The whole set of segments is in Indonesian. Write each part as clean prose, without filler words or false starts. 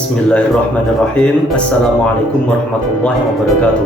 Bismillahirrahmanirrahim. Assalamualaikum warahmatullahi wabarakatuh.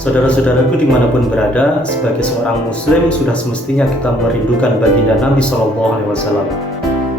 Saudara-saudaraku dimanapun berada, sebagai seorang muslim sudah semestinya kita merindukan baginda Nabi SAW.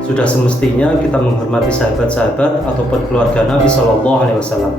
Sudah semestinya kita menghormati sahabat-sahabat ataupun keluarga Nabi SAW.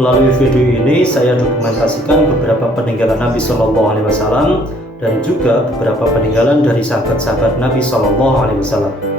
Melalui video ini saya dokumentasikan beberapa peninggalan Nabi SAW dan juga beberapa peninggalan dari sahabat-sahabat Nabi SAW.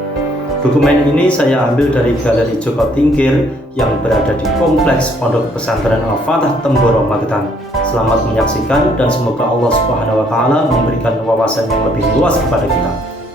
Dokumen ini saya ambil dari Galeri Joko Tingkir yang berada di Kompleks Pondok Pesantren Al-Fatah Temboro, Magetan. Selamat menyaksikan dan semoga Allah Subhanahu wa taala memberikan wawasan yang lebih luas kepada kita.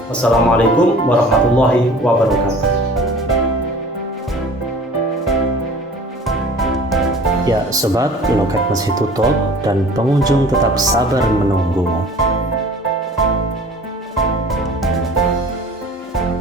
Wassalamualaikum warahmatullahi wabarakatuh. Ya sobat, loket masih tutup dan pengunjung tetap sabar menunggu.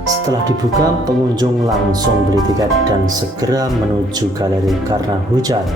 Setelah dibuka, pengunjung langsung beli tiket dan segera menuju galeri karena hujan.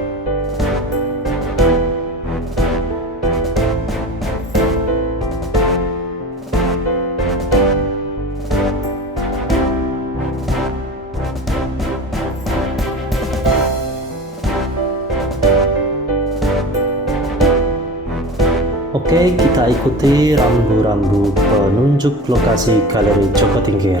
Oke, kita ikuti rambu-rambu penunjuk lokasi Galeri Joko Tingkir.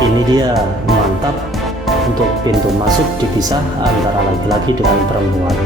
Ini dia, mantap. Untuk pintu masuk dipisah antara laki-laki dengan perempuan.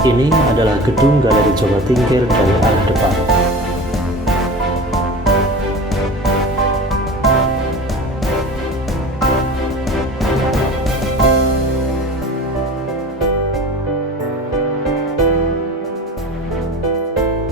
Ini adalah gedung Galeri Joko Tingkir dari arah depan.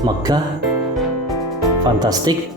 Megah, fantastik,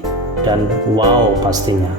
dan wow pastinya.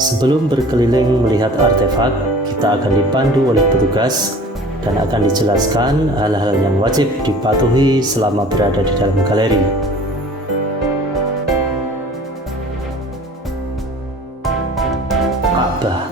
Sebelum berkeliling melihat artefak, kita akan dipandu oleh petugas dan akan dijelaskan hal-hal yang wajib dipatuhi selama berada di dalam galeri. Ka'bah.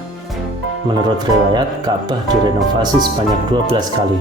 Menurut riwayat, Ka'bah direnovasi sebanyak 12 kali.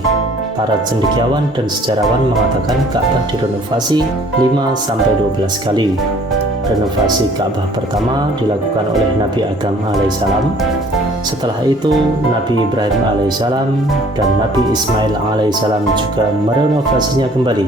Para cendekiawan dan sejarawan mengatakan Ka'bah direnovasi 5-12 kali. Renovasi Ka'bah pertama dilakukan oleh Nabi Adam alaihissalam. Setelah itu Nabi Ibrahim alaihissalam dan Nabi Ismail alaihissalam juga merenovasinya kembali.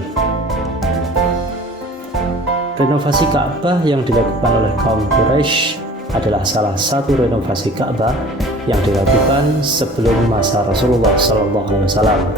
Renovasi Ka'bah yang dilakukan oleh kaum Quraisy adalah salah satu renovasi Ka'bah yang dilakukan sebelum masa Rasulullah SAW.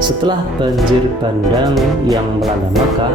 Setelah banjir bandang yang melanda Makkah,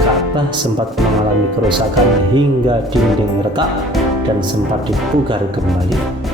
Ka'bah sempat mengalami kerusakan hingga dinding retak dan sempat dipugar kembali.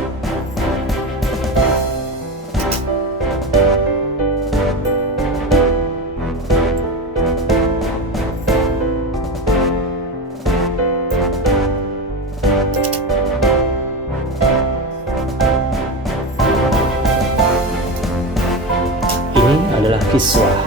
Ini adalah kiswah.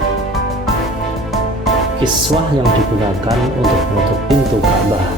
Kiswah yang digunakan untuk menutup pintu Ka'bah.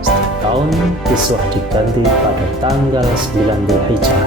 Setiap tahun kiswah diganti pada tanggal 9 Dzulhijjah.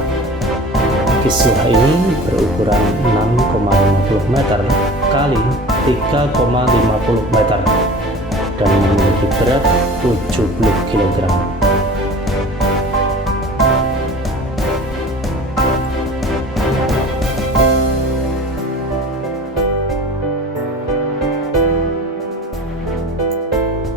Kiswah ini berukuran 6,50 meter kali 3,50 meter dan memiliki berat 70 kg.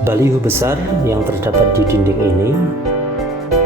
Baliho besar yang terdapat di dinding ini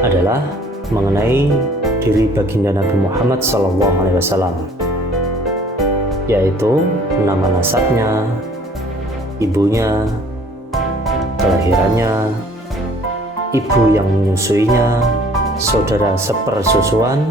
adalah mengenai diri baginda Nabi Muhammad SAW, yaitu nama nasabnya, ibunya, kelahirannya, ibu yang menyusuinya, saudara sepersusuan,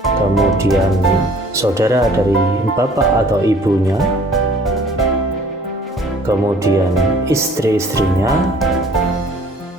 kemudian saudara dari bapak atau ibunya, kemudian istri-istrinya,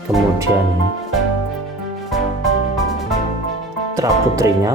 kemudian putra-putrinya,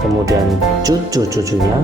kemudian cucu-cucunya,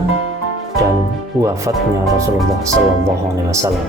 dan wafatnya Rasulullah Sallallahu Alaihi Wasallam.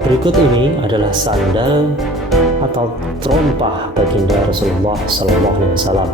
Berikut ini adalah sandal atau terompah baginda Rasulullah Sallallahu Alaihi Wasallam.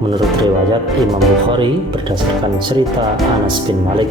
Menurut riwayat Imam Bukhari berdasarkan cerita Anas bin Malik,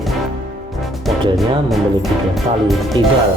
modelnya memiliki dua tali tibal.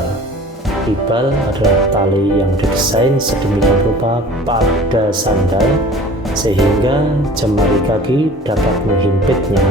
Tibal adalah tali yang didesain sedemikian rupa pada sandal sehingga jemari kaki dapat menghimpitnya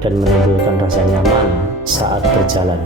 dan menimbulkan rasa nyaman saat berjalan.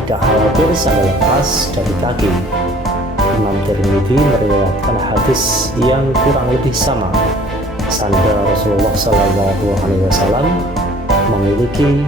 Tidak khawatir sandal lepas dari kaki. Imam Tirmidzi meriwayatkan hadis yang kurang lebih sama. Sandal Rasulullah Sallallahu Alaihi Wasallam memiliki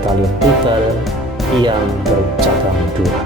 tali tibal yang bercabang dua.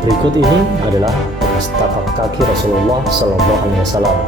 Berikut ini adalah bekas tapak kaki Rasulullah Sallallahu Alaihi Wasallam.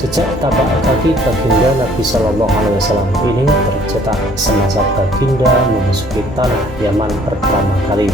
Jejak tapak kaki baginda Nabi Sallallahu Alaihi Wasallam ini tercetak semasa baginda memasuki tanah Yaman pertama kali.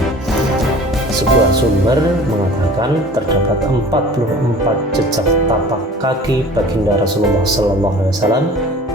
Sebuah sumber mengatakan terdapat 44 jejak tapak kaki baginda Rasulullah Sallallahu Alaihi Wasallam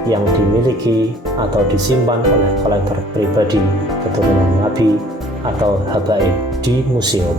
yang dimiliki atau disimpan oleh kolektor pribadi keturunan Nabi atau habaib di museum.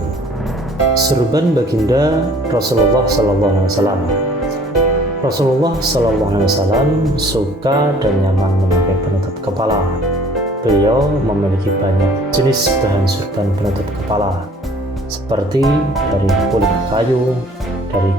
Serban baginda Rasulullah Sallallahu Alaihi Wasallam. Rasulullah Sallallahu Alaihi Wasallam suka dan nyaman memakai penutup kepala. Beliau memiliki banyak jenis bahan serban penutup kepala, seperti dari kulit kayu, dari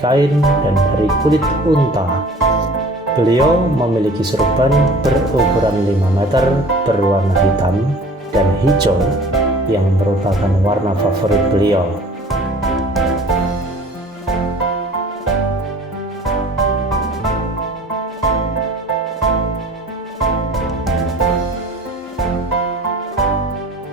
kain, dan dari kulit unta. Beliau memiliki serban berukuran 5 meter berwarna hitam dan hijau yang merupakan warna favorit beliau.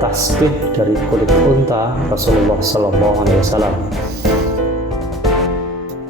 Tasbih dari kulit unta Rasulullah Sallallahu Alaihi Wasallam.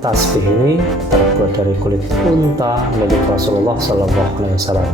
Tasbih ini terbuat dari kulit unta milik Rasulullah Sallallahu Alaihi Wasallam.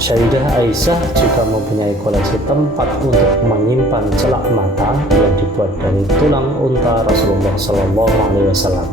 Sayyidah Aisyah juga mempunyai koleksi tempat untuk menyimpan celak mata yang dibuat dari tulang unta Rasulullah Sallallahu Alaihi Wasallam.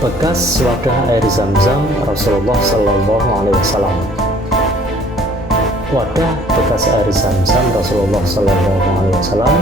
Bekas wadah air Zam-Zam Rasulullah Sallallahu Alaihi Wasallam. Wadah bekas air Zam-Zam Rasulullah Sallallahu Alaihi Wasallam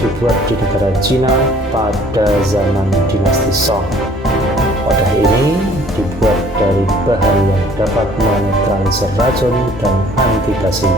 dibuat di negara Cina pada zaman dinasti Song. Wadah ini dibuat dari bahan yang dapat menetralisir racun dan anti basi.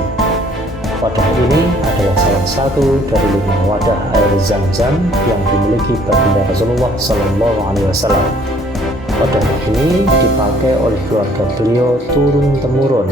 Wadah ini adalah salah satu dari 5 wadah air Zam-Zam yang dimiliki baginda Rasulullah Sallallahu Alaihi Wasallam. Wadah ini dipakai oleh keluarga beliau turun-temurun.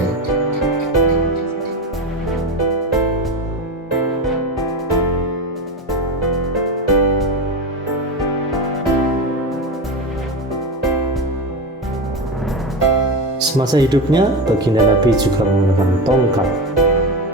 Semasa hidupnya, baginda Nabi juga menggunakan tongkat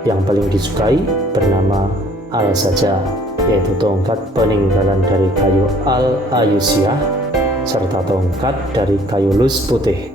yang paling disukai bernama Al-Saja, yaitu tongkat peninggalan dari kayu Al-Ayusyah serta tongkat dari kayu lus putih.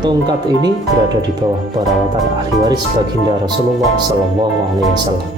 Tongkat ini berada di bawah perawatan ahli waris baginda Rasulullah Sallallahu Alaihi Wasallam.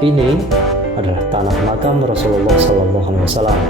Ini adalah tanah makam Rasulullah Sallallahu Alaihi Wasallam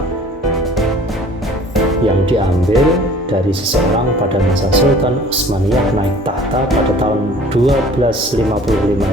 yang diambil dari seseorang pada masa Sultan Utsmaniyah naik tahta pada tahun 1255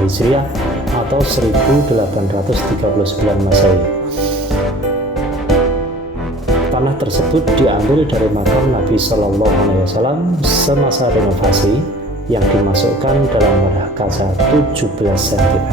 Hijriah atau 1839 Masehi. Tanah tersebut diambil dari makam Nabi Sallallahu Alaihi Wasallam semasa renovasi yang dimasukkan dalam wadah kaca 17 cm.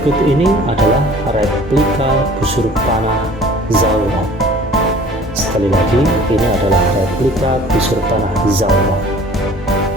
Berikut ini adalah replika busur panah Zawra. Sekali lagi, ini adalah replika busur panah Zawra.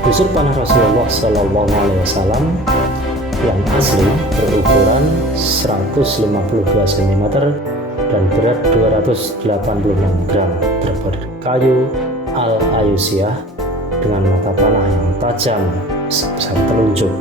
Busur panah Rasulullah SAW yang asli berukuran 152 cm dan berat 286 gram, terbuat kayu al-ayusiyah dengan mata panah yang tajam sebesar telunjuk.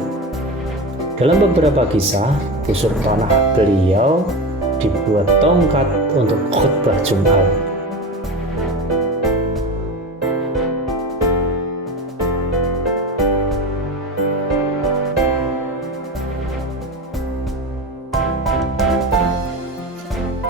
Dalam beberapa kisah, busur panah beliau dibuat tongkat untuk khutbah Jumat.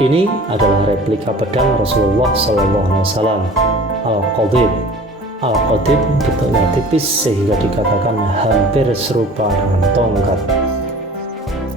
Ini adalah replika pedang Rasulullah SAW, Al-Qadib. Al-Qadib bentuknya tipis sehingga dikatakan hampir serupa dengan tongkat.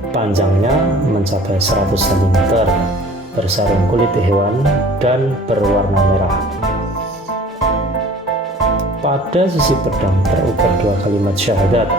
Panjangnya mencapai 100 cm, bersarung kulit hewan dan berwarna merah. Pada sisi pedang terukir 2 kalimat syahadat.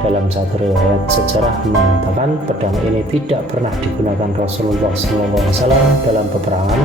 Dalam satu riwayat sejarah mengatakan pedang ini tidak pernah digunakan Rasulullah SAW dalam peperangan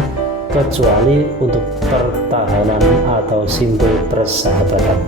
kecuali untuk pertahanan atau simbol persahabatan.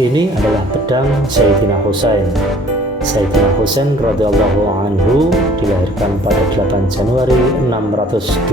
Ini adalah pedang Sayyidina Husain. Sayyidina Husain radhiyallahu anhu dilahirkan pada 8 Januari 626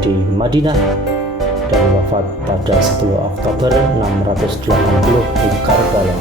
di Madinah dan wafat pada 10 Oktober 680 di Karbala.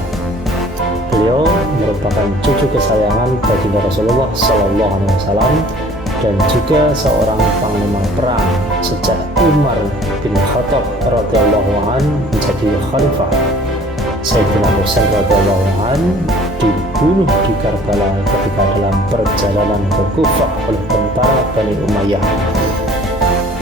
Beliau merupakan cucu kesayangan baginda Rasulullah SAW dan juga seorang panglima perang sejak Umar bin Khattab radhiyallahu anhu menjadi khalifah. Sayyidina Husain radhiyallahu anhu dibunuh di Karbala ketika dalam perjalanan ke Kufah oleh tentara Bani Umayyah.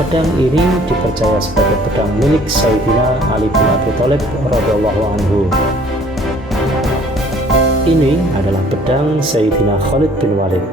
Pedang ini dipercaya sebagai pedang milik Sayyidina Ali bin Abi Thalib radhiyallahu anhu. Ini adalah pedang Sayyidina Khalid bin Walid.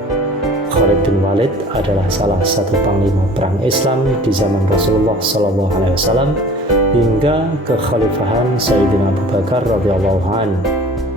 Khalid bin Walid adalah salah satu panglima perang Islam di zaman Rasulullah SAW hingga kekhalifahan Sayyidina Abu Bakar radhiyallahu anhu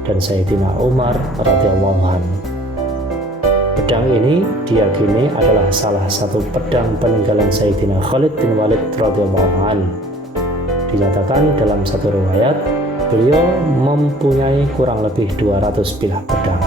dan Sayyidina Umar radhiyallahu anhu. Pedang ini diyakini adalah salah satu pedang peninggalan Sayyidina Khalid bin Walid radhiyallahu anhu. Dinyatakan dalam satu riwayat, beliau mempunyai kurang lebih 200 bilah pedang.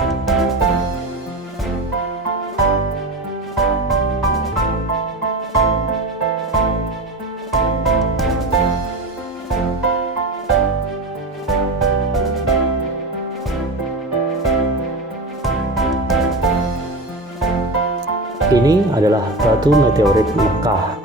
Ini adalah batu meteorit Mekah.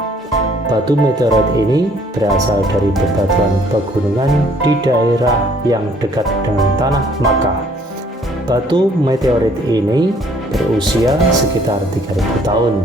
Batu meteorit ini berasal dari bebatuan pegunungan di daerah yang dekat dengan tanah Makkah. Batu meteorit ini berusia sekitar 3000 tahun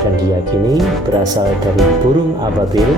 dan diyakini berasal dari burung ababil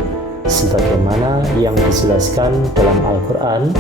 sebagaimana yang dijelaskan dalam Al-Quran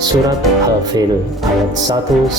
surat Al-Fil ayat 1-5.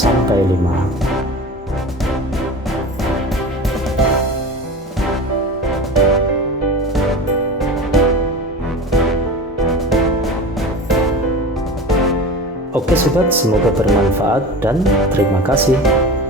Oke sobat, semoga bermanfaat dan terima kasih.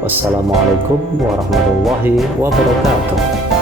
Wassalamualaikum warahmatullahi wabarakatuh.